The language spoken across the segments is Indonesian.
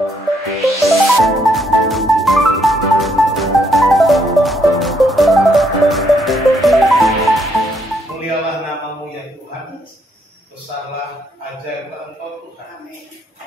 Mulialah namamu ya Tuhan, besarlah ajaiblah Engkau Tuhan.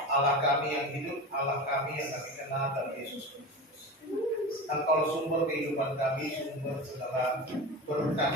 Allah kami yang hidup, Allah kami yang kami kenal dalam Yesus Kristus. Engkau sumber kehidupan kami, sumber segala berkat.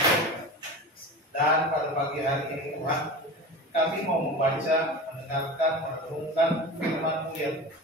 Dan pada pagi hari ini Tuhan, kami mau membaca, mendengarkan, merenungkan firman-Mu ya Tuhan.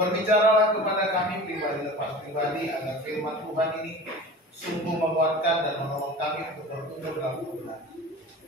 Berbicaralah kepada kami pribadi lepas pribadi agar firman Tuhan ini sungguh menguatkan dan menolong kami untuk bertumbuh dalam kebenaran.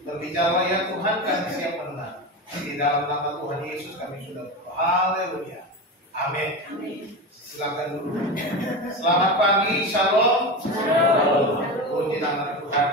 Berbicaralah ya Tuhan, kami siap mendengar. Di dalam nama Tuhan Yesus kami sudah berdoa. Haleluya. Amin. Silakan dulu. Selamat pagi, shalom. Puji nama Tuhan.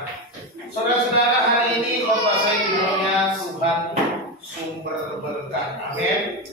Saudara-saudara, hari ini khotbah saya judulnya Tuhan sumber berkat. Amin.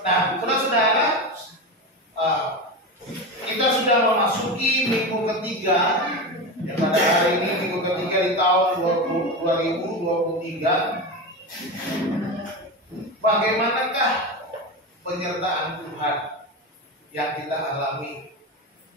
Nah, saudara-saudara, kita sudah memasuki minggu ketiga. Ya, pada hari ini minggu ketiga di tahun 2023. Bagaimanakah penyertaan Tuhan yang kita alami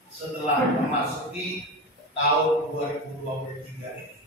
setelah memasuki tahun 2023 ini?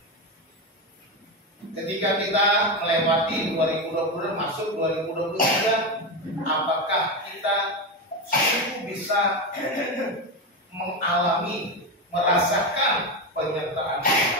Ketika kita melewati 2020 masuk 2023, apakah kita sungguh bisa mengalami, merasakan penyertaan Tuhan?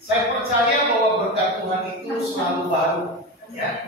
Saya percaya bahwa berkat Tuhan itu selalu baru. Ya.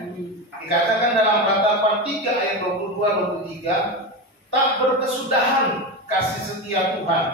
Dikatakan dalam Ratapan 3 ayat 22-23, tak berkesudahan kasih setia Tuhan,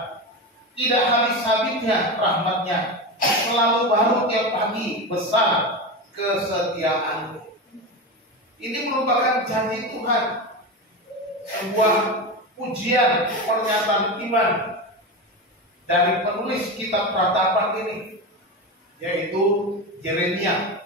tidak habis-habisnya rahmatnya, selalu baru tiap pagi, besar kesetiaan. Ini merupakan janji Tuhan, sebuah pujian pernyataan iman dari penulis kitab Ratapan ini, yaitu Yeremia.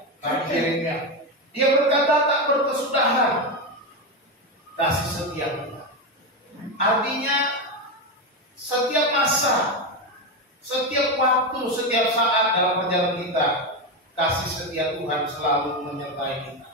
Dia berkata tak berkesudahan kasih setia Tuhan. Artinya setiap masa, setiap waktu, setiap saat dalam perjalanan kita, kasih setia Tuhan selalu menyertai kita.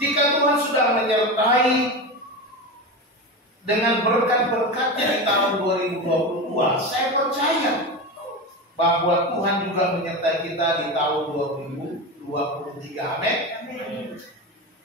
Jika Tuhan sudah menyertai dengan berkat-berkatnya di tahun 2022, saya percaya bahwa Tuhan juga menyertai kita di tahun 2023. Amin.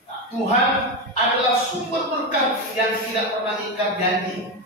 Nah, Tuhan adalah sumber berkat yang tidak pernah ingkar janji.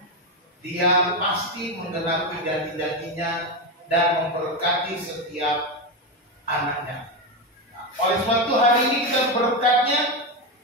Dia pasti menggenapi janji-janjinya dan memberkati setiap anaknya. Nah, oleh sebab itu hari ini kita berkatnya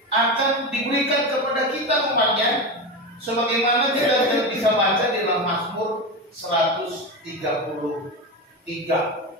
akan diberikan kepada kita umatnya, sebagaimana kita bisa baca di dalam Mazmur 133.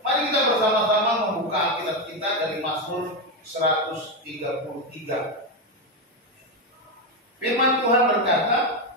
Mari kita bersama-sama membuka Alkitab kita dari Mazmur 133. Firman Tuhan berkata,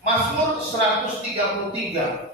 Mazmur 133,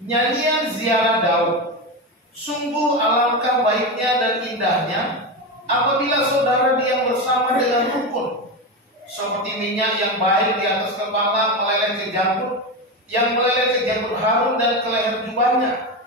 nyanyian ziarah Daud. Sungguh alangkah baiknya dan indahnya apabila saudara diam bersama dengan rukun, seperti minyak yang baik di atas kepala meleleh ke janggut, yang meleleh ke janggut Harun dan ke leher jubahnya,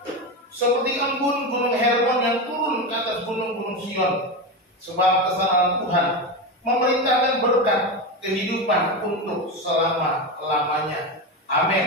seperti embun gunung Hermon yang turun ke atas gunung-gunung Sion. Sebab kesenangan Tuhan memerintahkan berkat kehidupan untuk selama-lamanya. Amin.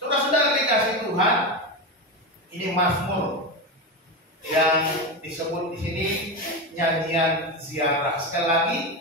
Saudara-saudara dikasih Tuhan, ini Mazmur yang disebut di sini nyanyian ziarah. Sekali lagi,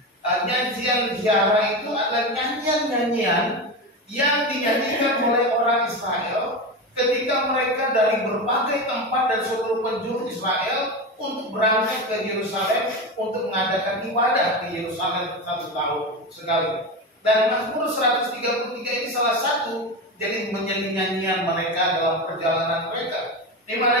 nyanyian ziarah itu adalah nyanyian-nyanyian yang dinyanyikan oleh orang Israel ketika mereka dari berbagai tempat dan seluruh penjuru Israel untuk berangkat ke Yerusalem untuk mengadakan ibadah di Yerusalem satu tahun sekali. Dan Mazmur 133 ini salah satu jadi menjadi nyanyian mereka dalam perjalanan mereka, di mana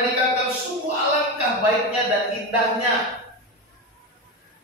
dikatakan sungguh alangkah baiknya dan indahnya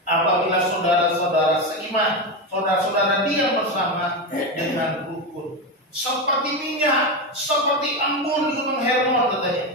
apabila saudara-saudara seiman, saudara-saudara diam bersama dengan rukun, seperti minyak, seperti embun di gunung Hermon, katanya,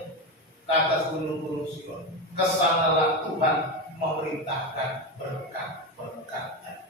ke atas gunung-gunung Sion. Kesanalah Tuhan memerintahkan berkat-berkatnya.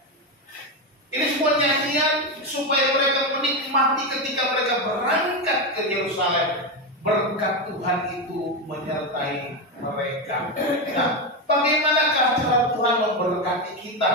Ini sebuah nyanyian supaya mereka menikmati ketika mereka berangkat ke ke Yerusalem, berkat Tuhan itu menyertai mereka. Nah, bagaimanakah cara Tuhan memberkati kita,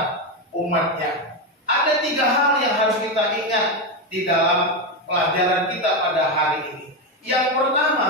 umatnya? Ada 3 hal yang harus kita ingat di dalam pelajaran kita pada hari ini. Yang pertama,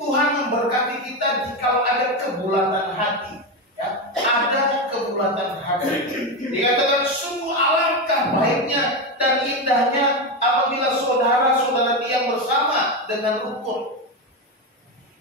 Tuhan memberkati kita jika ada kebulatan hati. Ya, ada kebulatan hati. Dikatakan sungguh alangkah baiknya dan indahnya apabila saudara-saudara diam bersama dengan rukun.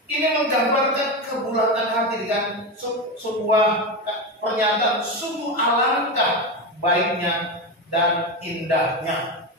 Ini menggambarkan kebulatan hati dengan sebuah pernyataan sungguh alangkah baiknya dan indahnya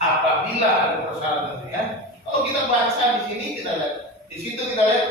apabila ada persyaratan, ya. Kalau kita baca di sini, kita lihat di situ, kita lihat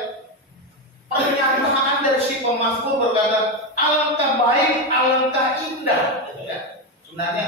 pernyataan dari si pemazmur berkata alangkah baik, alangkah indah, gitu ya. Sebenarnya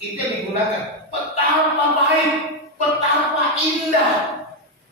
itu yang digunakan, betapa baik, betapa indah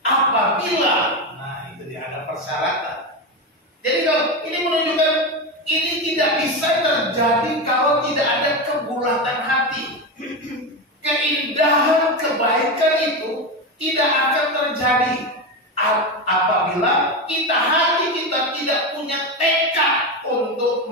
apabila, nah itu dia, ada persyaratan. Jadi kalau ini menunjukkan ini tidak bisa terjadi kalau tidak ada kebulatan hati. Keindahan kebaikan itu tidak akan terjadi apabila hati kita tidak punya tekad untuk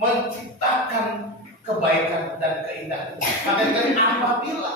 menciptakan kebaikan dan keindahan. Makanya apabila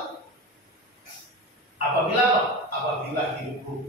apa? Apabila hidup rukun.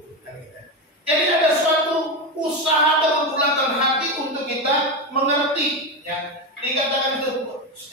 Jadi ada suatu usaha atau kebulatan hati untuk kita mengerti, ya. Dikatakan itu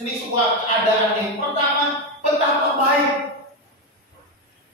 ini sebuah keadaan yang pertama, betapa baik.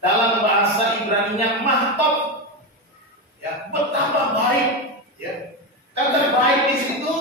Dalam bahasa Ibrani-nya mahtov, ya, betapa baik, ya. Kata baik di situ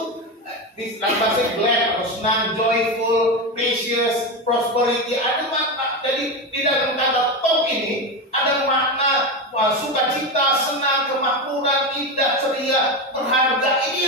di bahasa glad atau senang, joyful, precious, prosperity, ada makna. Jadi di dalam kata top ini ada makna sukacita, senang, kemakmuran, indah, ceria, berharga. Ini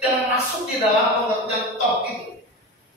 yang masuk di dalam pengertian top itu.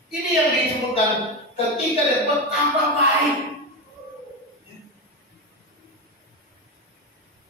Ini yang disebutkan ketika dia betapa baik.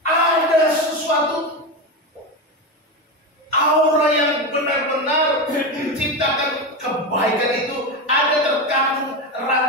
Ada sesuatu aura yang benar-benar menciptakan kebaikan itu, ada terkandung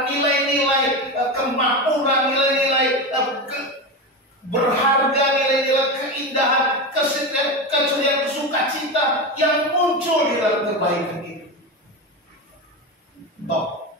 nilai-nilai kemakmuran, nilai-nilai berharga, nilai-nilai keindahan, keceriaan, sukacita yang muncul di dalam kebaikan itu. Top.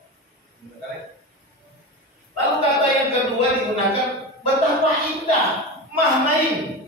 Lalu kata yang kedua digunakan betapa indah, mahnaim.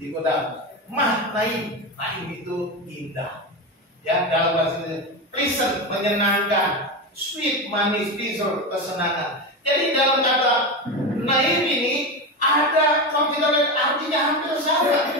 Digunakan mahnaim. Naim itu indah. Ya, dalam bahasa pleasant, menyenangkan, sweet, manis, dessert, kesenangan. Jadi dalam kata naim ini ada, kalau kita lihat artinya hampir sama.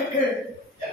Ya.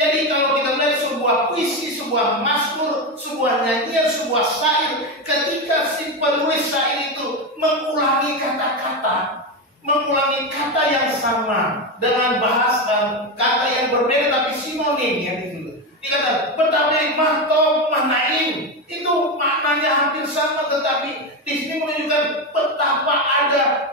Jadi kalau kita melihat sebuah puisi, sebuah mazmur, sebuah nyanyian, sebuah syair, ketika si penulis syair itu mengulangi kata-kata, mengulangi kata yang sama dengan bahasa kata yang berbeda tapi sinonim, ya gitu. Dikatakan betapa mahtov, mahnaim, itu maknanya hampir sama, tetapi di sini menunjukkan betapa ada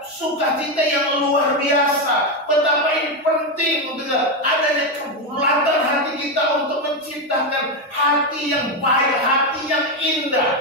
sukacita yang luar biasa, betapa ini penting untuk adanya kebulatan hati kita untuk menciptakan hati yang baik, hati yang indah.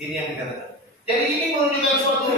Ini yang dikatakan. Jadi ini menunjukkan suatu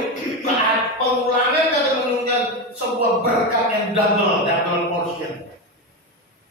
pengulangan, kata menunjukkan sebuah berkat yang double portion.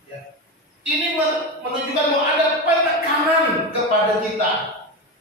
Ya. Ini menunjukkan bahwa ada penekanan kepada kita.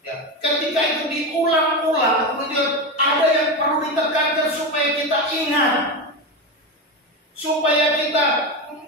Ya. Ketika itu diulang-ulang, menunjukkan ada yang perlu ditekankan supaya kita ingat, supaya kita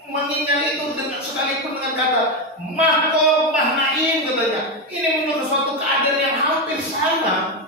mengingat itu sekalipun dengan kata mahtov, mahnaim, katanya. Ini menunjukkan suatu keadaan yang hampir sama,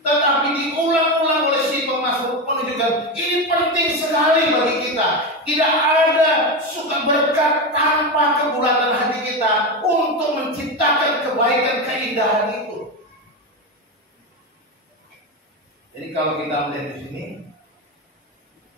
tetapi diulang-ulang oleh si pemazmur menunjukkan ini penting sekali bagi kita. Tidak ada suka berkat tanpa kebulatan hati kita untuk menciptakan kebaikan, keindahan itu. Jadi kalau kita melihat di sini,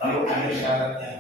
lalu ada syaratnya.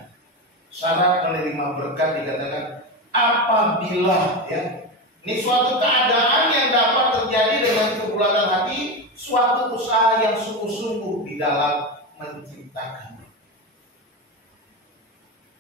Syarat menerima berkat dikatakan apabila, ya, ini suatu keadaan yang dapat terjadi dengan kebulatan hati, suatu usaha yang sungguh-sungguh di dalam menciptakan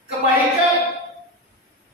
kebaikan,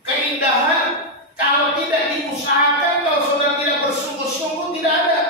keindahan. Kalau tidak diusahakan, kalau saudara tidak bersungguh-sungguh, tidak ada.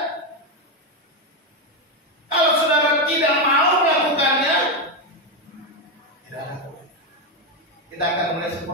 Kalau saudara tidak mau melakukan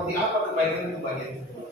seperti apa kebaikan itu bagian kedua.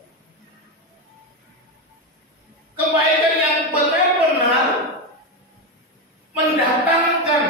Kebaikan yang benar-benar mendatangkan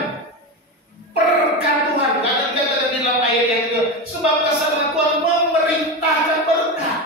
berkat Tuhan. Karena dikatakan di dalam ayat yang kedua, sebab kesana Tuhan memerintahkan berkat.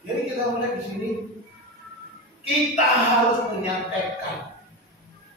Jadi kita melihat di sini, kita harus punya tekad.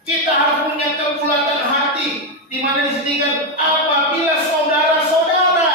Kita harus punya kebulatan hati. Di mana di sini kan, apabila saudara-saudara,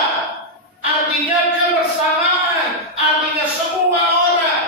artinya kebersamaan, artinya semua orang.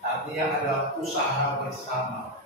Artinya ada usaha bersama.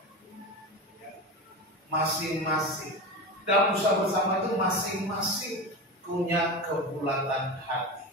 Masing-masing. Dalam usaha bersama itu masing-masing punya kebulatan hati.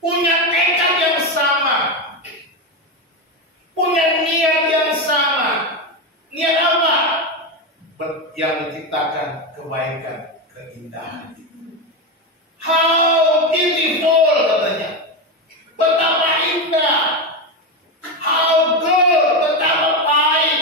Punya tekad yang sama. Punya niat yang sama. Niat apa? Yang menciptakan kebaikan, keindahan. How beautiful katanya. Betapa indah. How good, betapa baik.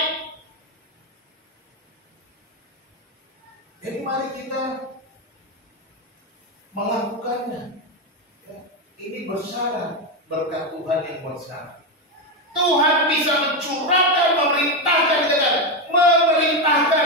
Jadi mari kita melakukannya. Ini bersyarat berkat Tuhan yang bersyarat. Tuhan bisa mencurahkan, memerintahkan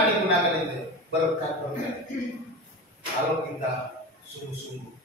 digunakan itu berkat-berkat. Kalau kita sungguh-sungguh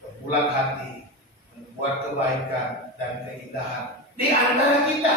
berbulat hati, membuat kebaikan dan keindahan di antara kita.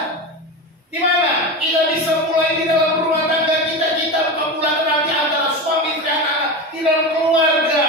Di mana kita bisa mulai di dalam rumah tangga kita membulat hati antara suami dan anak, di dalam keluarga.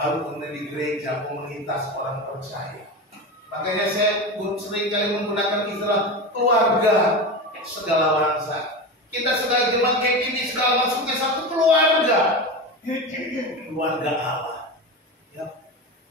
Lalu kemudian di gereja komunitas orang percaya. Makanya saya sering kali menggunakan istilah keluarga segala bangsa. Kita segala jemaat ini segala masuk ke satu keluarga. Keluarga Allah. Ya.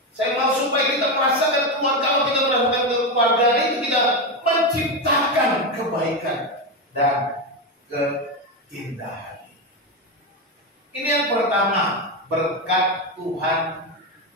Saya mau supaya kita merasakan keluarga Allah, kita merasakan keluarga itu kita menciptakan kebaikan dan keindahan. Ini yang pertama, berkat Tuhan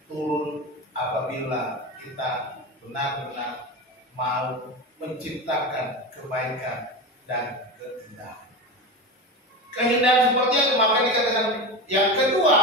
turun apabila kita benar-benar mau menciptakan kebaikan dan keindahan. Keindahan seperti itu, maka dikatakan yang kedua,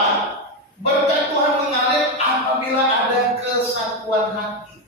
berkat Tuhan mengalir apabila ada kesatuan hati.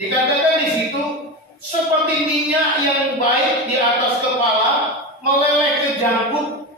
Dikatakan di situ seperti minyak yang baik di atas kepala meleleh ke janggut,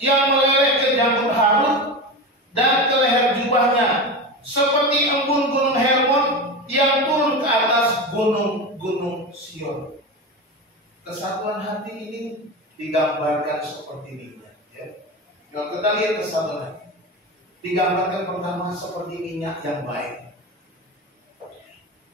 yang meleleh ke janggut Harun dan ke leher jubahnya, seperti embun gunung Hermon yang turun ke atas gunung-gunung Sion. Kesatuan hati ini digambarkan seperti minyak. Ya. Kalau kita lihat kesatuan hati, digambarkan pertama seperti minyak yang baik.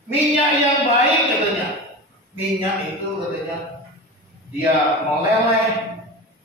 Minyak yang baik katanya, minyak itu katanya dia meleleh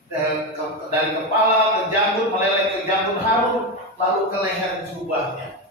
dari kepala ke janggut, meleleh ke janggut Harun, lalu ke leher jubahnya.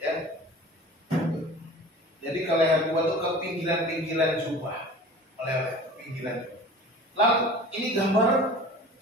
Ya. Jadi ke leher jubah itu ke pinggiran-pinggiran jubah, meleleh ke pinggiran jubah. Lalu ini gambar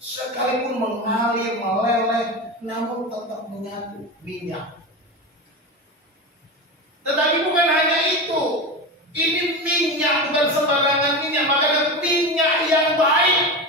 sekalipun mengalir, meleleh, namun tetap menyatu minyak. Tetapi bukan hanya itu, ini minyak bukan sembarangan minyak, maka minyak yang baik.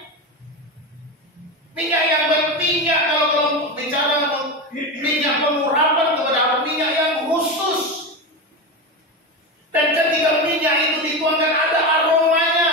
Minyak yang berminyak, kalau bicara minyak pengurapan kepada Allah, minyak yang khusus. Dan ketika minyak itu dituangkan ada aromanya.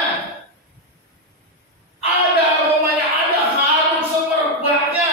Ada aromanya, ada harum semerbaknya.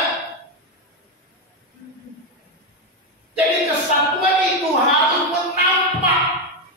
Jadi kesatuan itu harus menampak,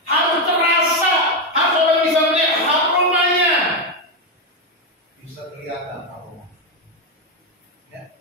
harus terasa, harus orang bisa melihat aromanya. Bisa kelihatan aroma. Ya.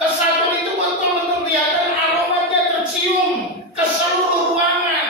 Kesatuan itu betul-betul kelihatan aromanya tercium ke seluruh ruangan.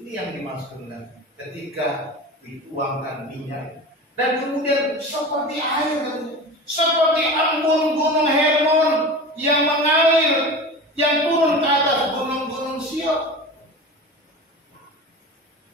Ini yang dimaksudkan ketika dituangkan minyak dan kemudian seperti air, seperti embun gunung Hermon yang mengalir, yang turun ke atas gunung-gunung Sion.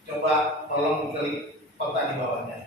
Coba tolong klik peta di bawahnya.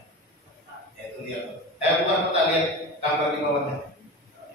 Ya, itu dia. Bukan peta, lihat gambar di bawahnya.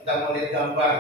Kita mau lihat gambar.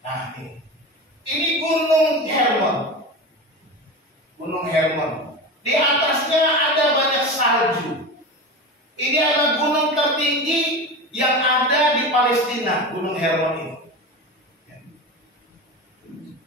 Nah, ini gunung Hermon. Gunung Hermon. Di atasnya ada banyak salju. Ini adalah gunung tertinggi yang ada di Palestina, Gunung Hermon ini.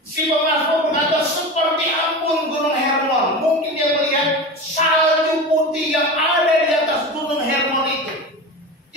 Si pemazmur berkata, seperti ampun Gunung Hermon. Mungkin dia melihat salju putih yang ada di atas Gunung Hermon itu,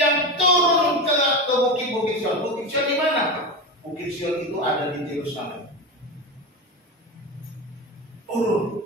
yang turun ke bukit-bukit Sion. Bukit Sion di mana? Bukit Sion itu ada di Yerusalem. Turun.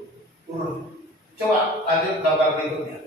Coba lanjut gambar berikutnya.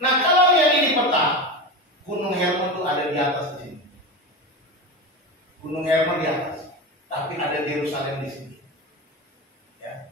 Nah, kalau lihat ini peta, Gunung Hermon itu ada di atas sini. Gunung Hermon di atas, tapi ada di Yerusalem di sini. Ya.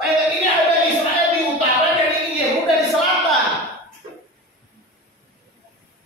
Baik, ini ada Israel di utara dan ini Yehuda di selatan.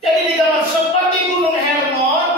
Jadi di gambar seperti Gunung Hermon,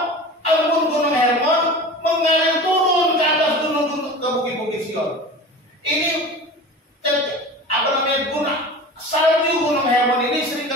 Gunung Hermon mengalir turun ke atas gunung ke bukit-bukit Sion. Ini salju Gunung Hermon ini sering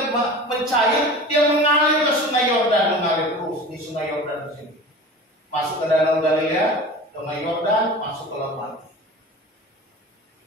mencair, dia mengalir ke Sungai Yordan, mengalir terus di Sungai Yordan di sini. Masuk ke Danau Galilea, Sungai Yordan, masuk ke Laut Mati.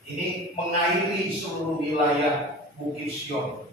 Ini mengairi seluruh wilayah Bukit Sion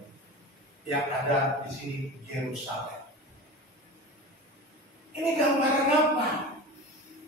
yang ada di sini, Yerusalem. Ini gambaran apa?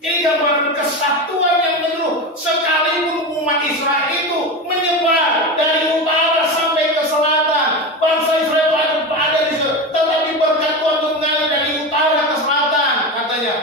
Ini gambaran kesatuan yang menyeluruh. Sekalipun umat Israel itu menyebar dari utara sampai ke selatan, bangsa Israel ada di situ, tetapi berkat Tuhan mengalir dari utara ke selatan, katanya.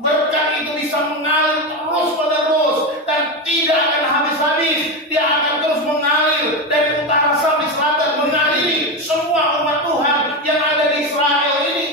Berkat itu bisa mengalir terus menerus dan tidak akan habis-habis. Dia akan terus mengalir dari utara sampai selatan, mengaliri semua umat Tuhan yang ada di Israel ini.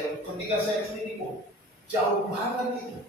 Ketika saya sendiri jauh banget itu.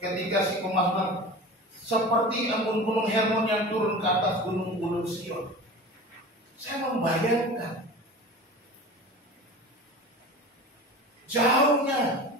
Ketika si pemazmur seperti gunung Hermon yang turun ke atas gunung-gunung Sion, saya membayangkan jauhnya.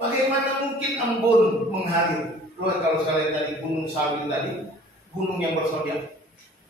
Bagaimana mungkin embun mengalir? Kalau sekalian tadi gunung Sabil tadi, gunung yang bersodia,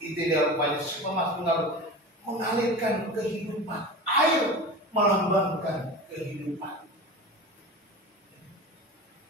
itu dia rupanya si pemazmur mengalirkan kehidupan. Air melambangkan kehidupan.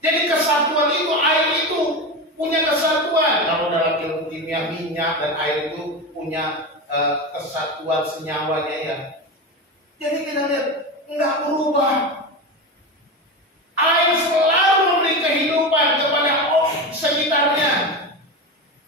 Jadi kesatuan itu, air itu punya kesatuan. Kalau dalam ilmu kimia, minyak dan air itu punya kesatuan senyawanya ya. Jadi kita lihat nggak berubah. Air selalu memberi kehidupan kepada sekitarnya.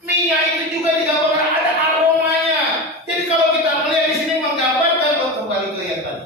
Minyak itu juga digambarkan ada aromanya. Jadi kalau kita melihat di sini menggambarkan kembali ke yang tadi.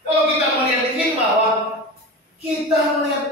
Kalau kita melihat di sini bahwa kita melihat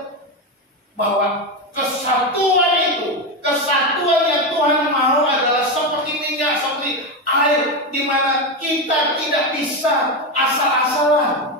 bahwa kesatuan itu, kesatuan yang Tuhan mau adalah seperti minyak, seperti air, di mana kita tidak bisa asal-asalan.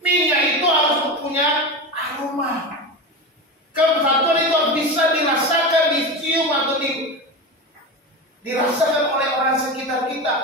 Minyak itu harus punya aroma. Kesatuan itu bisa dirasakan, dicium atau dirasakan oleh orang sekitar kita.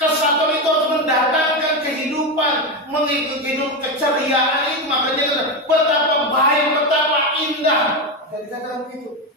Kesatuan itu harus mendatangkan kehidupan, mengikuti hidup keceriaan itu. Makanya betapa baik, betapa indah. Jadi dikatakan begitu.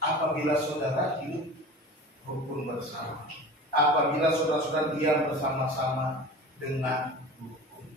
Apabila saudara hidup rukun bersama, apabila saudara-saudara diam bersama-sama dengan rukun,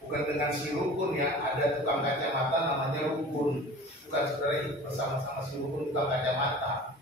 bukan dengan si rukun ya. Ada tukang kacamata namanya rukun, bukan saudara bersama-sama si rukun tukang kacamata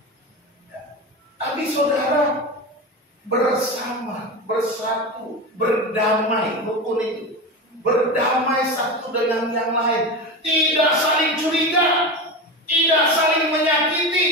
ya. Tapi saudara bersama, bersatu, berdamai. Rukun itu berdamai satu dengan yang lain, tidak saling curiga, tidak saling menyakiti,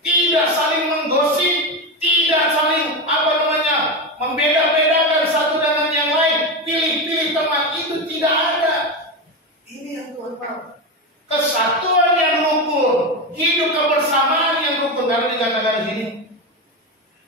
tidak saling menggosip, tidak saling membeda-bedakan satu dengan yang lain, pilih-pilih teman, itu tidak ada. Ini yang Tuhan mau. Kesatuan yang rukun, hidup kebersamaan yang rukun. Karena dikatakan di sini,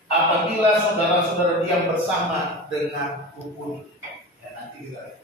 apabila saudara-saudara diam bersama dengan rukun, ya nanti kita lihat.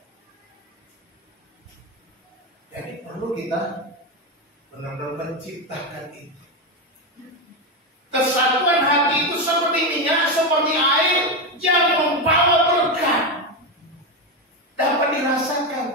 Jadi perlu kita benar-benar menciptakan itu. Kesatuan hati itu seperti minyak, seperti air yang membawa berkat, dapat dirasakan.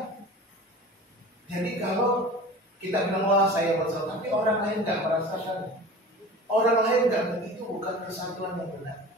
Jadi kalau kita bilang wah saya bersatu, tapi orang lain nggak merasakan, orang lain nggak begitu, bukan kesatuan yang benar.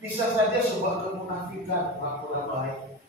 Bisa saja sebuah kemunafikan, pura-pura baik,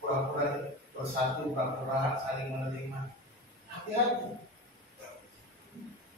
pura-pura bersatu, pura-pura, saling menerima. Hati-hati.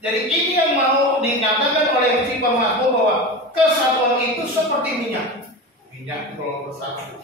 Jadi ini yang mau dinyatakan oleh si pemazmur bahwa kesatuan itu seperti minyak. Minyak kalau bersatu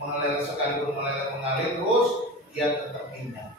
mengalir, sekalipun mengalir terus, dia tetap minyak.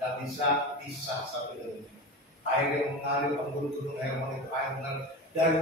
Gak bisa pisah satu dari lain. Air yang mengalir tembus gunung Hermon itu air mengalir dari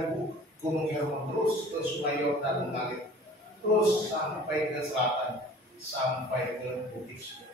gunung Hermon terus ke sungai Yordan mengalir terus sampai ke selatan, sampai ke Bukit Sur.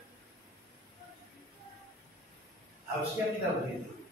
Harusnya tidak begitu.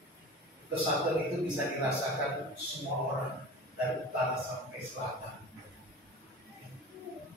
Kesatuan itu bisa dirasakan semua orang dari utara sampai selatan.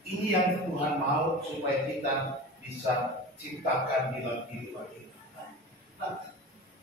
Ini yang Tuhan mau supaya kita bisa ciptakan di dalam diri kita. Nah,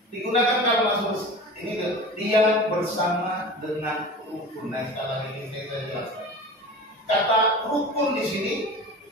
digunakan kata Mazmur ini dia bersama dengan rukun. Nah, sekali lagi saya jelaskan. Kata rukun di sini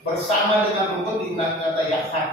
bersama dengan rukun digunakan kata yahad,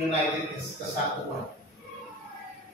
united, kesatuan.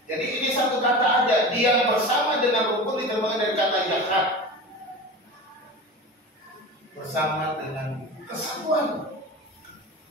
Jadi ini satu kata aja, dia bersama dengan rukun diterjemahkan dari kata yahad, bersama dengan kesatuan.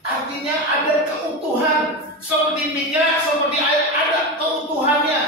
Artinya ada keutuhan, seperti minyak, seperti air, ada keutuhannya,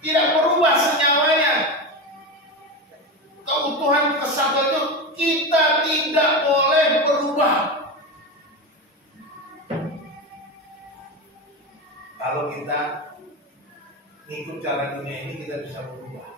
tidak berubah senyawanya. Keutuhan kesatuan itu kita tidak boleh berubah. Kalau kita ikut cara dunia ini kita bisa berubah.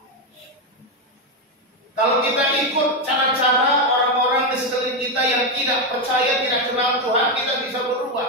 Kalau kita ikut cara-cara orang-orang di sekeliling kita yang tidak percaya, tidak kenal Tuhan, kita bisa berubah.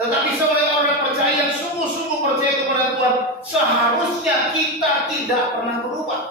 Tetapi sebagai orang percaya yang sungguh-sungguh percaya kepada Tuhan, seharusnya kita tidak pernah berubah.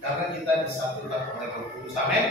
Karena kita disatukan oleh Roh Kudus. Amin.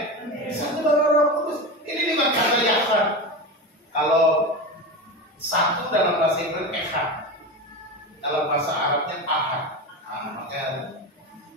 Disatukan oleh Roh Kudus. Ini bukan kata yahad. Kalau satu dalam bahasa Ibrani echad, dalam bahasa Arabnya ahad. Nah, makanya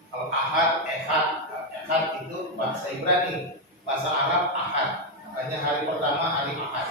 kalau ahad, echad itu bahasa Ibrani, bahasa Arab ahad. Makanya hari pertama hari ahad.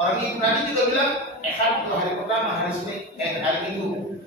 Orang Ibrani juga bilang echad itu hari pertama, hari Senin, hari Minggu.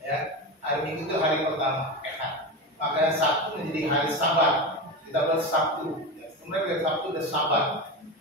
Ya, hari Minggu itu hari pertama, echad. Makanya Sabtu menjadi hari Sabat. Kita bilang Sabtu. Ya, sebenarnya dari Sabtu dan Sabat,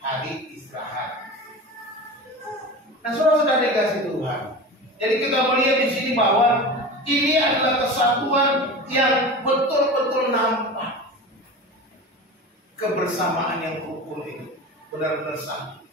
hari istirahat. Nah, saudara sudah dikasih Tuhan. Jadi kita melihat di sini bahwa ini adalah kesatuan yang betul-betul nampak. Kebersamaan yang rukun itu benar-benar satu.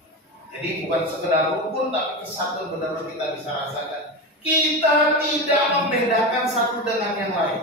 Jadi bukan sekedar rukun, tapi kesatuan benar-benar kita bisa rasakan. Kita tidak membedakan satu dengan yang lain.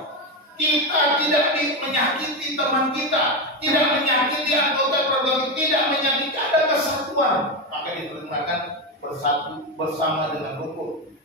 Kita tidak menyakiti teman kita, tidak menyakiti anggota keluarga kita, tidak menyakiti, ada kesatuan. Maka diterjemahkan bersatu bersama dengan rukun.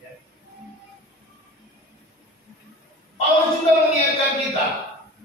Ya. Paulus juga mengingatkan kita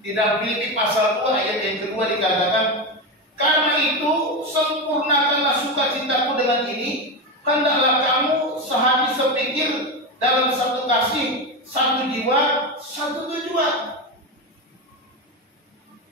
di dalam Filipi pasal 2 ayat yang kedua dikatakan, karena itu sempurnakanlah sukacitaku dengan ini, hendaklah kamu sehati sepikir dalam satu kasih, satu jiwa, satu tujuan.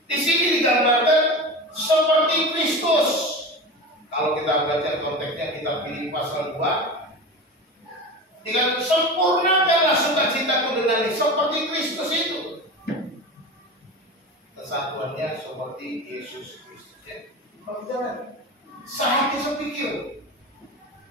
Di sini digambarkan seperti Kristus. Kalau kita baca konteksnya kita pilih pasal 2, dengan sempurnakanlah sukacitaku dengan ini, seperti Kristus itu. Kesatuannya seperti Yesus Kristus. Ya. Sehati sepikir,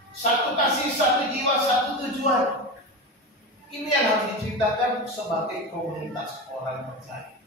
satu kasih, satu jiwa, satu tujuan. Ini yang harus diciptakan sebagai komunitas orang percaya.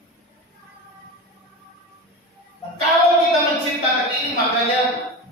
Nah, kalau kita menciptakan ini, makanya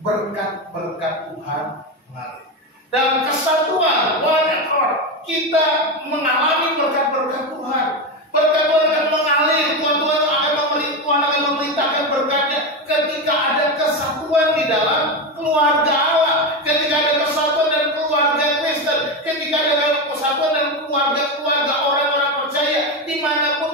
berkat-berkat Tuhan mengalir. Dalam kesatuan, one accord, kita mengalami berkat-berkat Tuhan. Berkat-berkat mengalir, Tuhan akan memerintahkan berkatnya ketika ada kesatuan di dalam keluarga Allah, ketika ada kesatuan dan keluarga Kristen, ketika ada kesatuan dan keluarga orang-orang percaya dimanapun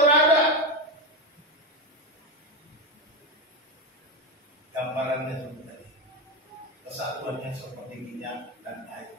berada. Gambarannya seperti kesatuannya seperti minyak dan air.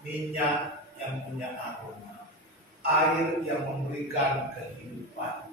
Minyak yang punya aroma, air yang memberikan kehidupan.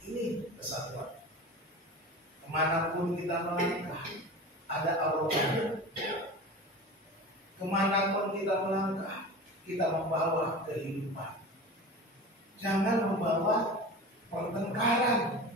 Ini kesatuan. Kemanapun kita melangkah, ada aroma. Kemanapun kita melangkah, kita membawa kehidupan. Jangan membawa pertengkaran.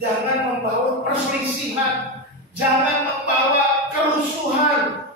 Jangan membawa perselisihan, jangan membawa kerusuhan,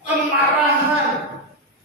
kemarahan,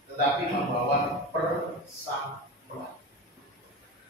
tetapi membawa persatuan.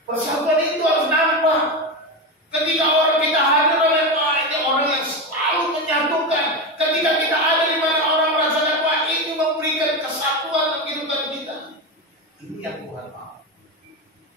Persatuan itu harus nampak. Ketika orang kita hadir oleh ini orang yang selalu menyatukan. Ketika kita ada di mana orang merasakan wah ini memberikan kesatuan dalam kehidupan kita. Ini yang Tuhan mau.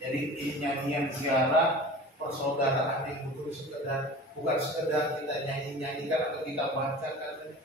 Jadi ini nyanyian ziarah persaudaraan yang bukan sekedar kita nyanyikan atau kita bacakan,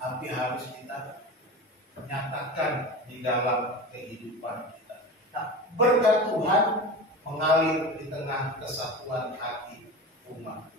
tapi harus kita nyatakan di dalam kehidupan kita. Nah, berkat Tuhan mengalir di tengah kesatuan hati umat.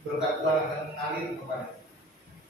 Berkat Tuhan akan mengalir kepada kita.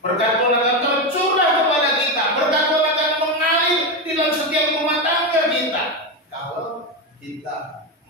Berkat Tuhan akan tercurah kepada kita. Berkat Tuhan akan mengalir di dalam setiap rumah tangga kita. Kalau kita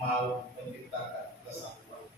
mau menciptakan kesatuan.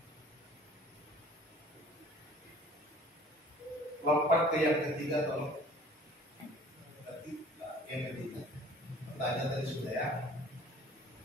Lompat ke yang ketiga, tolong. Yang ketiga. Pertanyaan tadi sudah ya.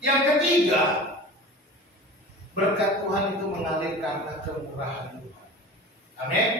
Yang ketiga, berkat Tuhan itu mengalir karena kemurahan Tuhan. Amin.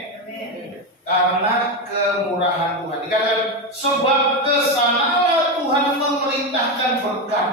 Karena kemurahan Tuhan. Dikatakan sebab kesanalah Tuhan memerintahkan berkat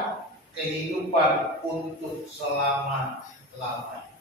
kehidupan untuk selama-lamanya.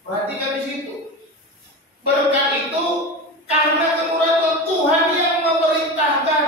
Perhatikan di situ. Berkat itu karena kemurahan Tuhan yang memerintahkan.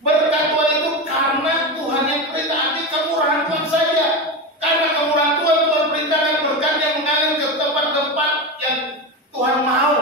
Berkat Tuhan itu karena Tuhan yang perintah, kemurahan Tuhan saja. Karena kemurahan Tuhan, Tuhan perintahkan berkat yang mengalir ke tempat-tempat yang Tuhan mau.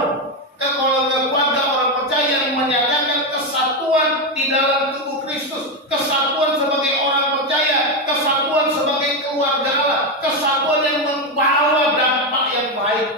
Ke keluarga orang percaya yang menyatakan kesatuan di dalam tubuh Kristus. Kesatuan sebagai orang percaya. Kesatuan sebagai keluarga Allah. Kesatuan yang membawa dampak yang baik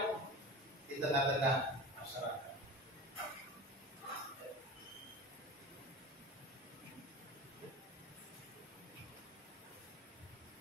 di tengah-tengah masyarakat.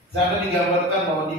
Jangan digambarkan bahwa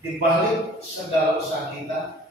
di balik segala usaha kita,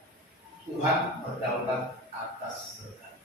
Tuhan berdaulat atas segala.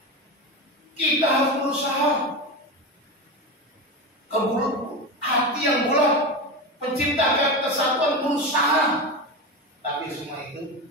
Kita harus berusaha. Hati yang bulat, menciptakan kesatuan, berusaha. Tapi semua itu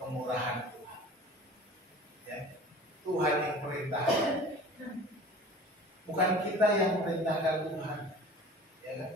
kemurahan Tuhan. Ya. Tuhan yang perintahkan. Bukan kita yang perintahkan Tuhan. Ya kan?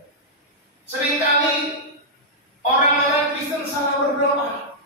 Seringkali orang-orang Kristen salah berdoa.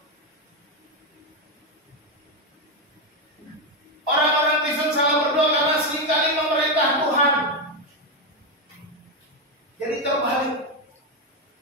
Orang-orang Kristen salah berdoa karena seringkali memerintah Tuhan. Jadi terbalik.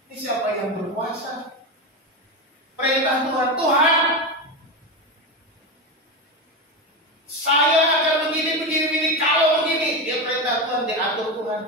Ini siapa yang berkuasa? Perintah Tuhan. Tuhan, saya akan begini. Kalau begini, dia perintah Tuhan, diatur Tuhan.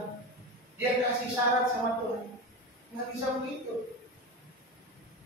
Dia kasih syarat sama Tuhan. Nggak bisa begitu.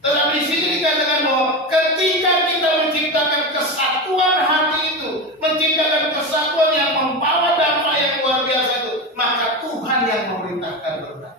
Tetapi di sini dikatakan bahwa ketika kita menciptakan kesatuan hati itu, menciptakan kesatuan yang membawa dampak yang luar biasa itu, maka Tuhan yang memerintahkan berkat.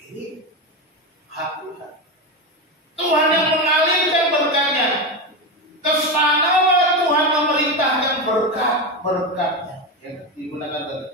Ini hak Tuhan. Tuhan yang mengalirkan berkatnya. Kesanalah Tuhan memerintahkan berkat-berkatnya yang digunakan tadi.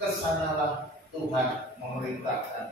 Kesanalah Tuhan memerintahkan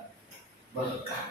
berkat.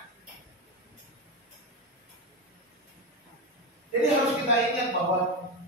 Jadi harus kita ingat bahwa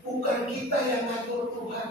bukan kita yang ngatur Tuhan.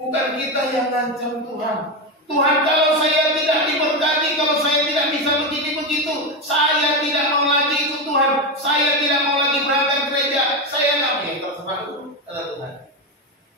Bukan kita yang ngancam Tuhan. Tuhan, kalau saya tidak diberkati, kalau saya tidak bisa begini begitu, saya tidak mau lagi ikut Tuhan. Saya tidak mau lagi berangkat gereja. Saya nggak mau. Terserah kata Tuhan.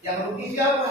Yang rugi siapa?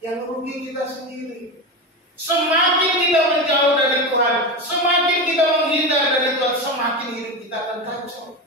Yang rugi kita sendiri. Semakin kita menjauh dari Tuhan, semakin kita menghindar dari Tuhan, semakin hidup kita akan kacau.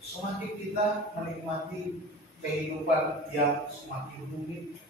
Semakin kita menikmati kehidupan yang semakin rumit.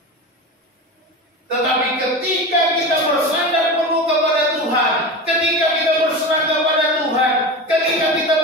Tetapi ketika kita bersandar penuh kepada Tuhan, ketika kita berserah kepada Tuhan, ketika kita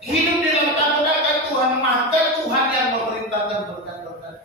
hidup di dalam takut akan Tuhan, maka Tuhan yang memerintahkan berkat-berkat.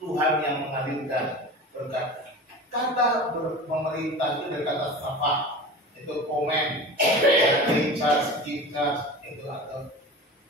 Tuhan yang mengalirkan berkat. Kata pemerintah itu dari kata apa? Itu komen, recharge, itu atau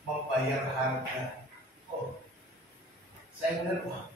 membayar harga. Oh, saya melihat, wah,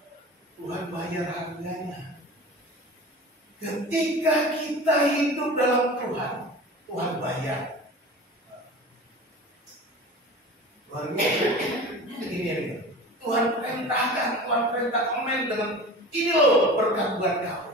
Tuhan bayar harganya. Ketika kita hidup dalam Tuhan, Tuhan bayar. Luar biasa. Ini. Tuhan perintahkan komen dengan ini loh berkat buat kamu.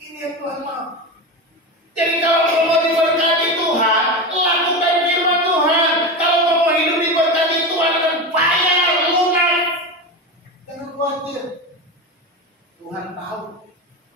Ini yang Tuhan mau. Jadi kalau mau diberkati Tuhan, lakukan firman Tuhan. Kalau mau hidup diberkati Tuhan, akan bayar lunas. Jangan khawatir. Tuhan tahu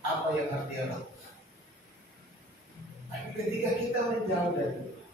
apa yang harus dia lakukan. Tapi ketika kita menjauh dari Tuhan,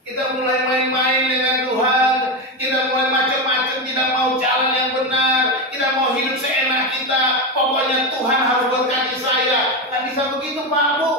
kita mulai main-main dengan Tuhan, kita mulai macam-macam, tidak mau jalan yang benar, tidak mau hidup seenak kita. Pokoknya Tuhan harus berkati saya. Nah, bisa begitu Pak Bu.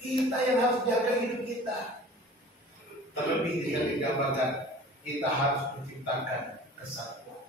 Kita yang harus jaga hidup kita. Terlebih jika digambarkan, kita harus menciptakan kesatuan,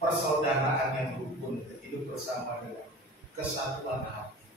persaudaraan yang rukun, hidup bersama dengan kesatuan hati.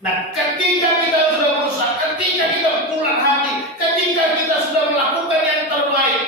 Nah, ketika kita sudah berusaha, ketika kita pulang hati, ketika kita sudah melakukan yang terbaik,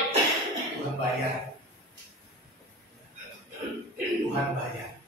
Tuhan bayar. Tuhan bayar.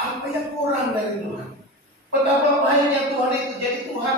Apa yang kurang dari Tuhan? Betapa baiknya Tuhan itu. Jadi Tuhan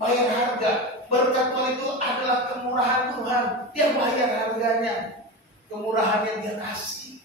bayar harga. Berkat Tuhan itu adalah kemurahan Tuhan. Dia bayar harganya. Kemurahan yang dia kasih.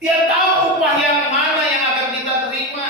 Dia tahu upah yang mana yang akan kita terima.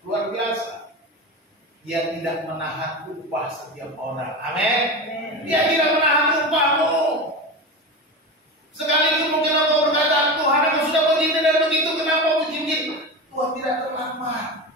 Luar biasa. Dia tidak menahan upah setiap orang. Amin. Dia tidak menahan upahmu. Sekalipun mungkin engkau berkata, Tuhan aku sudah begini dan begitu, kenapa begini? Tuhan tidak terlambat.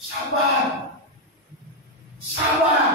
Sabar. Sabar.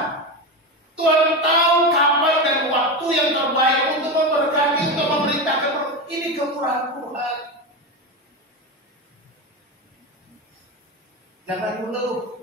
Tuhan tahu kapan dan waktu yang terbaik untuk memberkati, untuk memberitakan. Ini kemurahan Tuhan. Jangan mengeluh.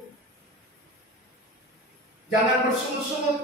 Jangan bersungut-sungut.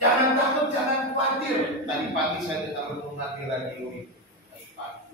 Jangan takut, jangan khawatir. Tadi pagi saya dengar renungan di radio itu. Pagi.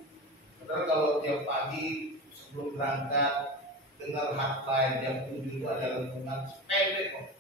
Padahal kalau tiap pagi sebelum berangkat dengar hotline jam 7 itu ada renungan pendek kok.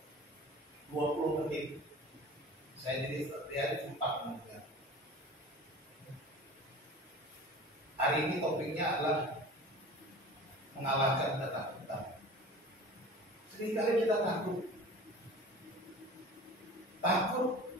20 menit. Saya jadi sempat mendengar. Hari ini topiknya adalah mengalahkan ketakutan. Seringkali kita takut. Takut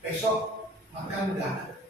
besok makan enggak.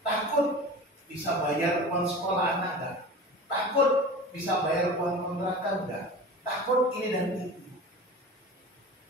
Takut bisa bayar uang sekolah anak enggak. Takut bisa bayar uang kontrakan enggak. Takut ini dan itu.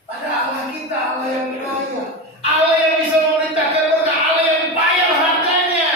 Pada Allah kita, Allah yang kaya, Allah yang bisa memerintahkan berkah, Allah yang bayar harganya.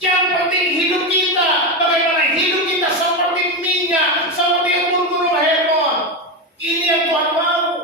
Yang penting hidup kita, bagaimana hidup kita seperti minyak, seperti gunung Hermon. Ini yang Tuhan mau.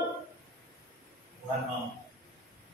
Tuhan mau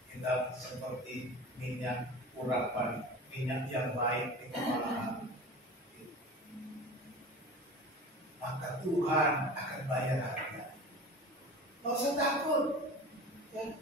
kita seperti minyak urapan, minyak yang baik di kepala hati. Maka Tuhan akan bayar harga. Nggak usah takut, ya.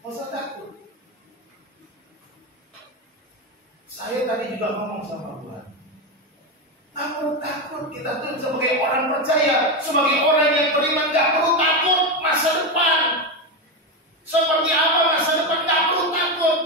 Nggak usah takut. Saya tadi juga ngomong sama Tuhan. Nggak perlu takut. Kita tuh sebagai orang percaya, sebagai orang yang beriman, nggak perlu takut masa depan. Seperti apa masa depan, nggak perlu takut.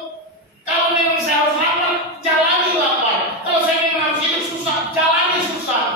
Kalau memang saya harus lapar, jalani lapar. Kalau saya memang harus hidup susah, jalani susah.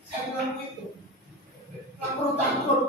Saya bilang begitu. Nggak perlu takut.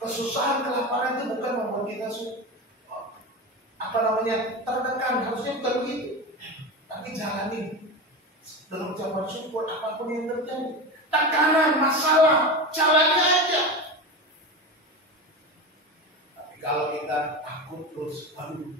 Kesusahan, kelaparan itu bukan membuat kita tertekan. Harusnya bukan begitu. Tapi jalani dengan ucapan syukur apapun yang terjadi. Tekanan, masalah, jalani aja. Tapi kalau kita takut terus, aduh,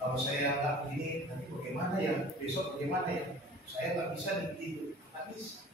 kalau saya nggak begini, nanti bagaimana ya? Besok bagaimana ya? Saya nggak bisa begitu. Nggak bisa.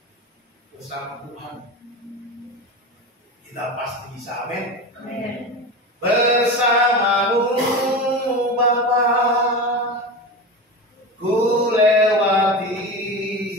Bersama Tuhan kita pasti bisa. Amin. Amin. Bersamamu Bapa, ku lewati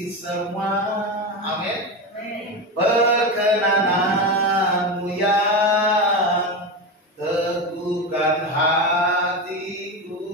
semua. Amin. Perkenananmu yang teguhkan hatiku.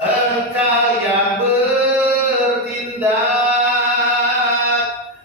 Engkau yang bertindak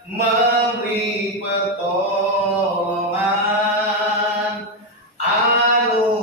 memberi pertolongan, anugerah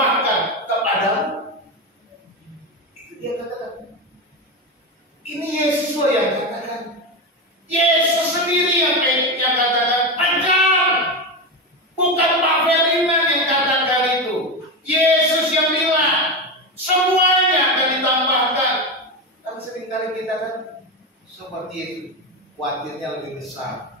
seperti itu, khawatirnya lebih besar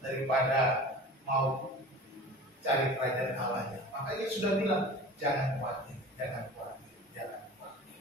daripada mau cari kerajaan Allahnya. Makanya sudah bilang, jangan khawatir, jangan khawatir, jangan khawatir.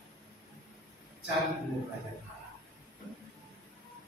Cari dulu kerajaan Allah.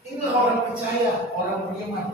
Inilah orang percaya, orang beriman,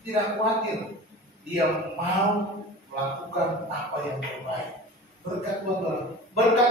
tidak khawatir. Dia mau melakukan apa yang terbaik. Berkat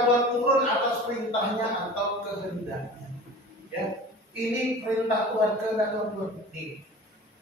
Tuhan turun atas perintahnya atau kehendaknya. Ya, ini perintah Tuhan, kehendak Tuhan. Nih,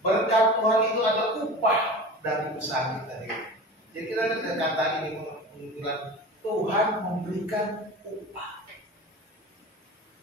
berkat Tuhan itu ada upah dari usaha kita. Jadi kita ada kata ini menunjukkan Tuhan memberikan upah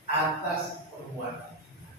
atas perbuatan kita.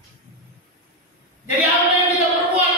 Jadi apa yang kita perbuat,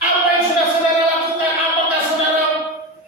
apa yang sudah saudara lakukan, apakah saudara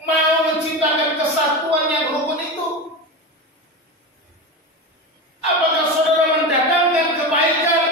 mau menciptakan kesatuan yang rukun itu? Apakah saudara mendatangkan kebaikan,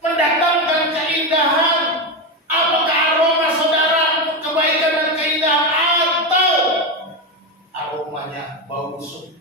mendatangkan keindahan? Apakah aroma saudara kebaikan dan keindahan, atau aromanya bau busuk,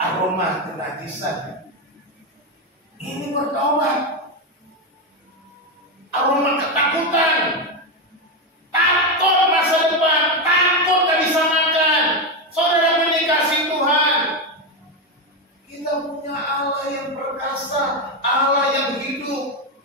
aroma kenajisan? Ini bertobat. Aroma ketakutan, takut masa depan, takut gak bisa makan. Saudara menikasi Tuhan. Kita punya Allah yang perkasa, Allah yang hidup.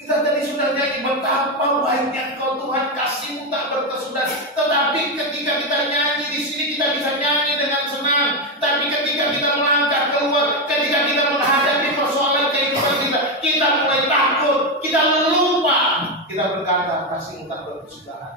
Kita tadi sudah nyanyi betapa baiknya Engkau Tuhan, kasih-Mu tak berkesudahan. Tetapi ketika kita nyanyi di sini, kita bisa nyanyi dengan senang. Tapi ketika kita melangkah keluar, ketika kita menghadapi persoalan kehidupan kita mulai takut, kita lupa. Kita berkata kasih-Mu tak berkesudahan.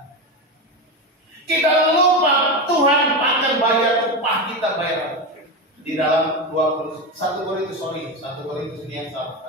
Kita lupa Tuhan akan bayar upah kita bayar. Di dalam 1 Korintus ini yang salah.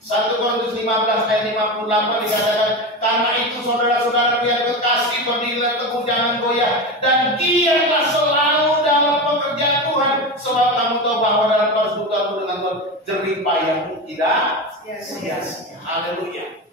1 Korintus 15 ayat 58 dikatakan, karena itu saudara-saudara yang kekasih, berdirilah teguh, jangan goyah, dan giatlah selalu dalam pekerjaan Tuhan, sebab kamu tahu bahwa dalam persekutuanmu dengan Tuhan jerih payahmu tidak sia-sia. Haleluya.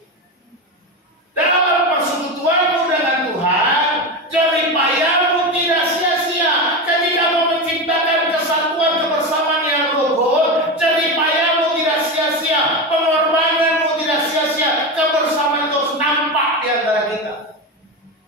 Dalam persekutuanmu dengan Tuhan, jerih payahmu tidak sia-sia. Ketika kamu menciptakan kesatuan kebersamaan yang rukun, jerih payahmu tidak sia-sia, pengorbananmu tidak sia-sia, kebersamaan terus nampak di antara kita.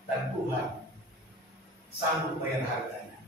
Dan Tuhan sanggup bayar harganya,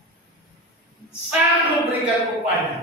sanggup berikan upahnya.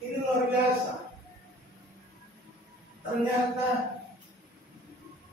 Ini luar biasa. Ternyata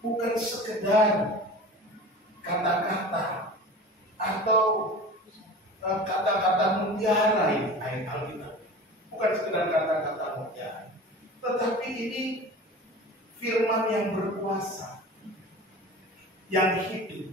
bukan sekedar kata-kata atau kata-kata mutiara ini ayat Alkitab. Bukan sekedar kata-kata mutiara, tetapi ini firman yang berkuasa, yang hidup.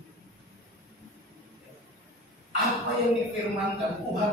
Apa yang difirmankan Tuhan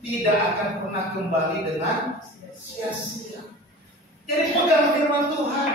tidak akan pernah kembali dengan sia-sia. Jadi pegang firman Tuhan,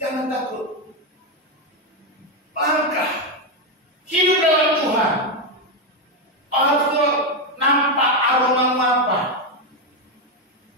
jangan takut. Langkah, hidup dalam Tuhan. Allah betul nampak aroma apa?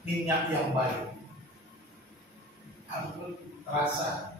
Minyak yang baik. Ampun terasa.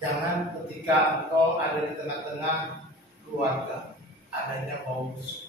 Jangan ketika engkau ada di tengah-tengah keluarga adanya bau busuk.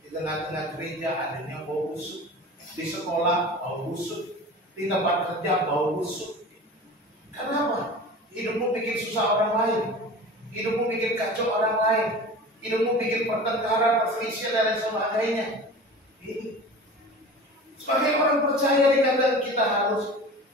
Di tengah-tengah gereja adanya bau busuk. Di sekolah bau busuk. Di tempat kerja bau busuk. Kenapa? Hidupmu bikin susah orang lain. Hidupmu bikin kacau orang lain. Hidupmu bikin pertengkaran, perselisihan dan sebagainya. Ini sebagai orang percaya dikatakan kita harus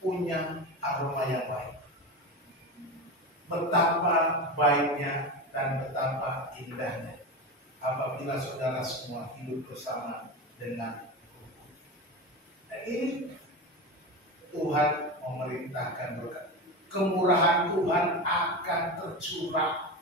punya aroma yang baik. Betapa baiknya dan betapa indahnya apabila saudara semua hidup bersama dengan rukun. Dan ini Tuhan memerintahkan berkat. Kemurahan Tuhan akan tercurah.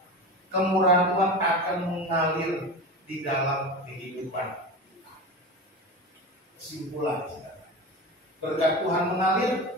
Kemurahan Tuhan akan mengalir di dalam kehidupan kita. Kesimpulan, saudara. Berkat Tuhan mengalir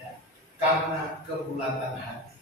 ya, karena kebulatan hati.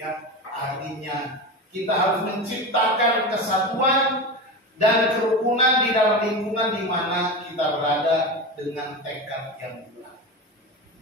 Ya, artinya kita harus menciptakan kesatuan dan kerukunan di dalam lingkungan di mana kita berada dengan tekad yang bulat.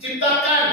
Ciptakan,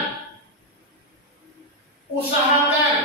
usahakan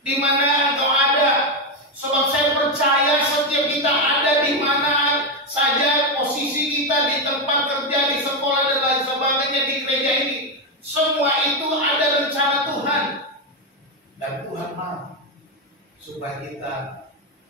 di mana engkau ada. Sebab saya percaya setiap kita ada di mana saja supaya kita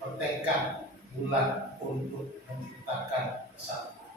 bertekad bulat untuk menciptakan kesatuan.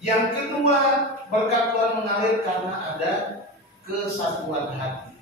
Yang kedua, berkat Tuhan mengalir karena ada kesatuan hati.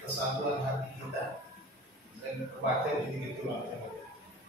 Kesatuan hati kita. Dan kebaca jadi gitu lah.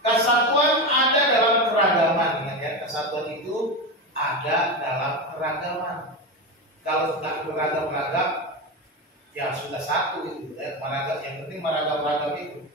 Kesatuan ada dalam keragaman, ya. Kesatuan itu ada dalam keragaman. Kalau tidak beragam-ragam, ya sudah satu itu. Ya. Yang penting meragam-ragam itu.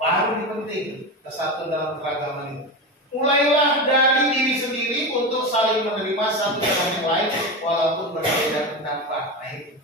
Baru penting kesatuan dalam keragaman itu. Mulailah dari diri sendiri untuk saling menerima satu sama yang lain walaupun berbeda pendapat. Nah itu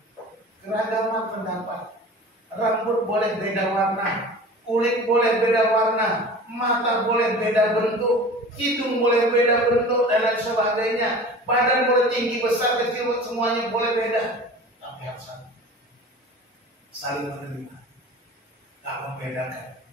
keragaman pendapat. Rambut boleh beda warna, kulit boleh beda warna, mata boleh beda bentuk, hidung boleh beda bentuk dan lain sebagainya. Badan boleh tinggi, besar, kecil, semuanya boleh beda. Tapi harus saling menerima, tak membedakan.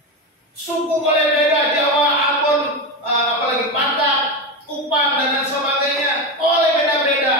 Suku boleh beda, Jawa, Ambon, apalagi Batak, Kupang dan lain sebagainya, boleh beda-beda.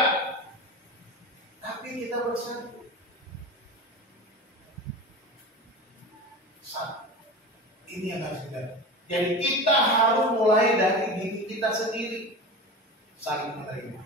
Tapi kita bersatu. Satu. Ini yang harus kita. Jadi kita harus mulai dari diri kita sendiri, saling menerima.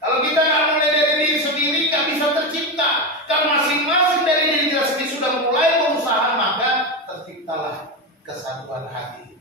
Kalau kita nggak mulai dari diri sendiri, nggak bisa tercipta. Kalau masing-masing dari diri kita sendiri sudah mulai berusaha, maka terciptalah kesatuan hati.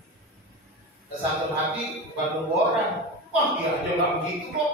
Kesatuan hati bukan nunggu orang. Wah, dia aja nggak begitu kok.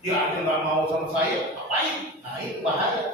Dia aja nggak mau sama saya. Ngapain? Nah itu bahaya.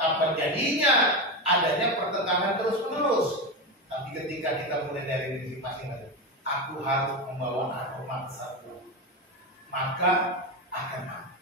Kapan jadinya adanya pertengkaran terus-menerus. Tapi ketika kita mulai dari diri masing-masing, aku harus membawa aroma kesatuan, maka akan mampu.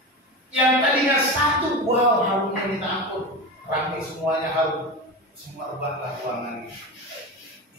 Yang tadinya satu, wow, harumnya minta ampun, ramai semuanya harum, semerbaklah ruangan ini.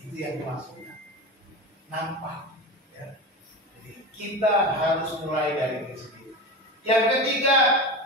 Itu yang dimaksudkan. Nampak, ya. Jadi kita harus mulai dari diri sendiri. Yang ketiga,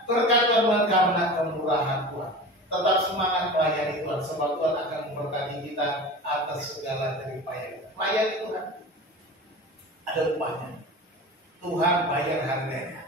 berkat Tuhan karena kemurahan Tuhan. Tetap semangat melayani Tuhan, sebab Tuhan akan memberkati kita atas segala jeripaya kita. Melayani Tuhan, ada upahnya. Tuhan bayar harganya.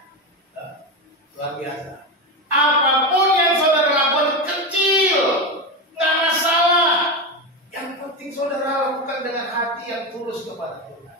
Luar biasa. Apapun yang saudara lakukan kecil, nggak masalah. Yang penting saudara lakukan dengan hati yang tulus kepada Tuhan.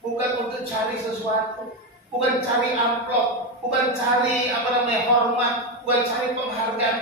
Bukan untuk cari sesuatu, bukan cari amplop, bukan cari hormat, bukan cari penghargaan.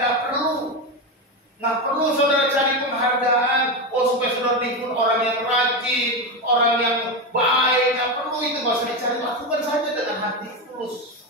Nggak perlu saudara cari penghargaan. Oh supaya saudara dipun orang yang rajin, orang yang baik. Nggak perlu itu, nggak usah dicari. Lakukan saja dengan hati tulus.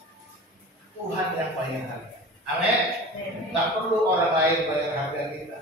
Tuhan yang bayar harga. Amin. Nggak perlu orang lain bayar harga kita.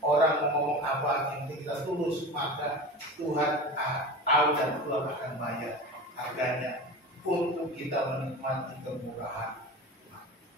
Orang mau ngomong apa yang kita tulus, maka Tuhan tahu dan Tuhan akan bayar harganya untuk kita menikmati kemurahan.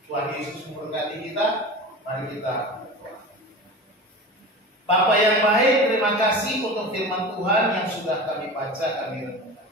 Tuhan Yesus memberkati kita. Mari kita berdoa. Bapa yang baik, terima kasih untuk firman Tuhan yang sudah kami baca, kami renungkan.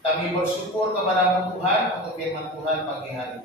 Kami bersyukur kepada Tuhan untuk firman Tuhan pagi hari.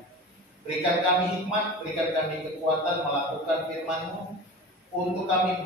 Berikan kami hikmat, berikan kami kekuatan melakukan firman-Mu, untuk kami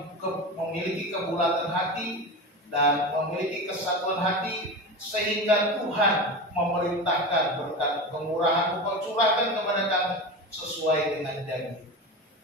memiliki kebulatan hati dan memiliki kesatuan hati, sehingga Tuhan memerintahkan berkat kemurahan Engkau curahkan kepada kami sesuai dengan janji.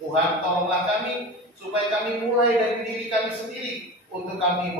Tuhan, tolonglah kami supaya kami mulai dari diri kami sendiri untuk kami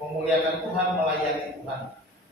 memuliakan Tuhan, melayani Tuhan.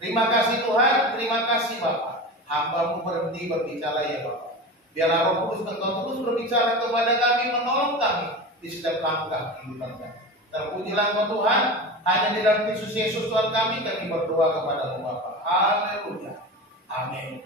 Terima kasih Tuhan, terima kasih Bapa. Hamba-Mu berhenti berbicara ya Bapa. Biarlah Roh Kudus Engkau terus berbicara kepada kami, menolong kami di setiap langkah kehidupan kami. Terpujilah Engkau Tuhan, hanya di dalam Kristus Yesus Tuhan kami berdoa kepada-Mu Bapa. Haleluya. Amin.